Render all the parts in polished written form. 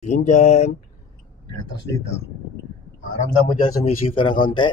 Yun dyan. Retras dito. Ramdam mo dyan sumisipa ng konti.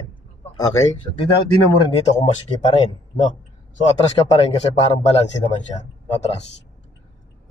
Okay? So, di na mo rin dito kung masikip pa rin. No? So, atras ka pa rin kasi parang balance naman siya. Atras.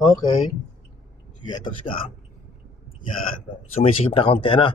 Okay. Sige, atras ka. Yan. Sumisikip na konti na.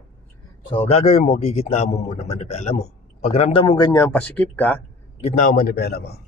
So, gagawin mo, gigitna mo muna manibela mo. Pag ramdam mo ganyan, pasikip ka, gitna mo manibela mo.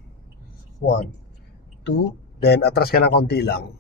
1, 2, then atras ka ng konti lang.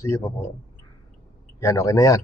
Sige pa po. Yan, okay na yan.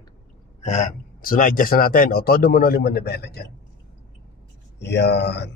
Yan. So, na-adjust na natin. O, todo mo na ulit manibela dyan. Yan.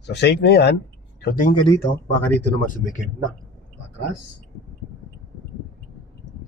So, safe na yan. So, tingin ka dito. Baka dito naman sumikip na. Atras.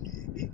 Sige.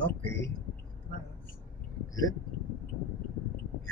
Okay. Good.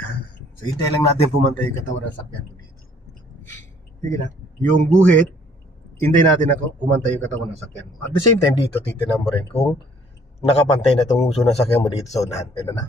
Yan. So, hintay lang natin pumantay yung katawan ng sakyan mo dito. Sige na. Yung guhit, hintay natin na kumantay yung katawan ng sakyan mo. At the same time, dito, titinan mo rin kung nakapantay na itong uso ng sakyan mo dito sa unahan. Pwede na.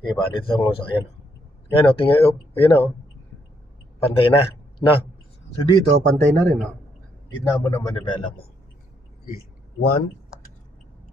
Diba? Dito sa uso. Ayan. Ayan o. Tingnan o. Ayan o. Pantay na. No. So, dito, pantay na rin o. Gitna mo na manibela mo. Okay. 1.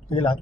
Sige lang.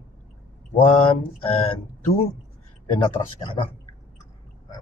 1 and 2. Then, natras ka. No?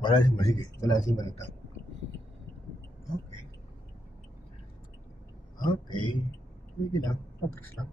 Balansin mo. Sige. Balansin mo lang. Okay. Okay. Sige lang. Natras lang.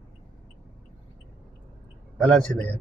Balansin na yan.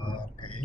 Okay.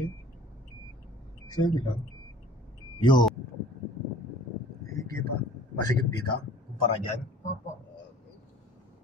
Sige lang. Yo. Sige pa. Masikip dito? Kumpara dyan? Opo.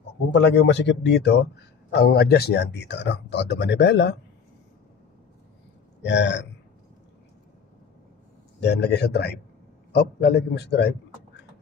Kung palagi yung masikip dito, ang adjust niyan dito. No? Todo manibela. Yan. Then, lagay sa drive. Lalagay mo sa drive.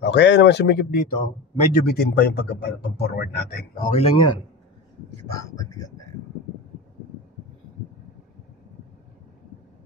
Okay, naman sumikip dito, medyo bitin pa yung pag-forward natin. Okay lang yan. Diba? Patigat na yan.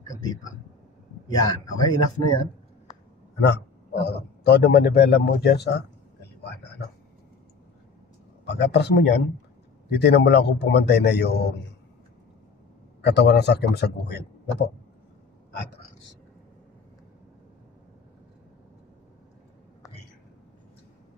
Kanti pa. Yan. Okay, enough na yan. Ano? Todo manibela mo dyan sa kaliwa na. Ano? Pag atras mo yan, titinan mo lang kung pumantay na yung katawan ng sakyan mo sa guhit. Ano po? Atras.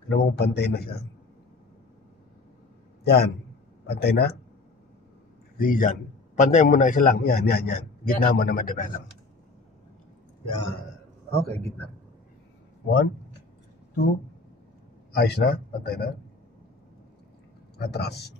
Ano mo pantay na siya? Yan. Pantay na? Di yan. Pantay mo na isa lang. Yan. Gitna mo na ma-develop. Yan. Okay, gitna. 1, 2. Ayos na. Pantay na. Atras.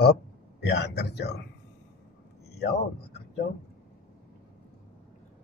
Up. Yan. Diretso. Yan. Diretso.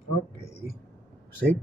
Okay. Safe.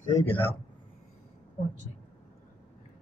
Sige lang. Kotse.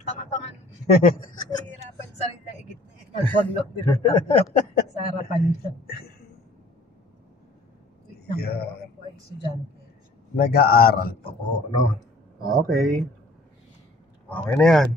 Tanga-tangan. Nahihirapan sa rin na igit na yun. Nagpaglok dito. Sa harapan niya. Yan. Ako ay estudyante. Nag-aaral pa po, no? Okay. Okay na yan.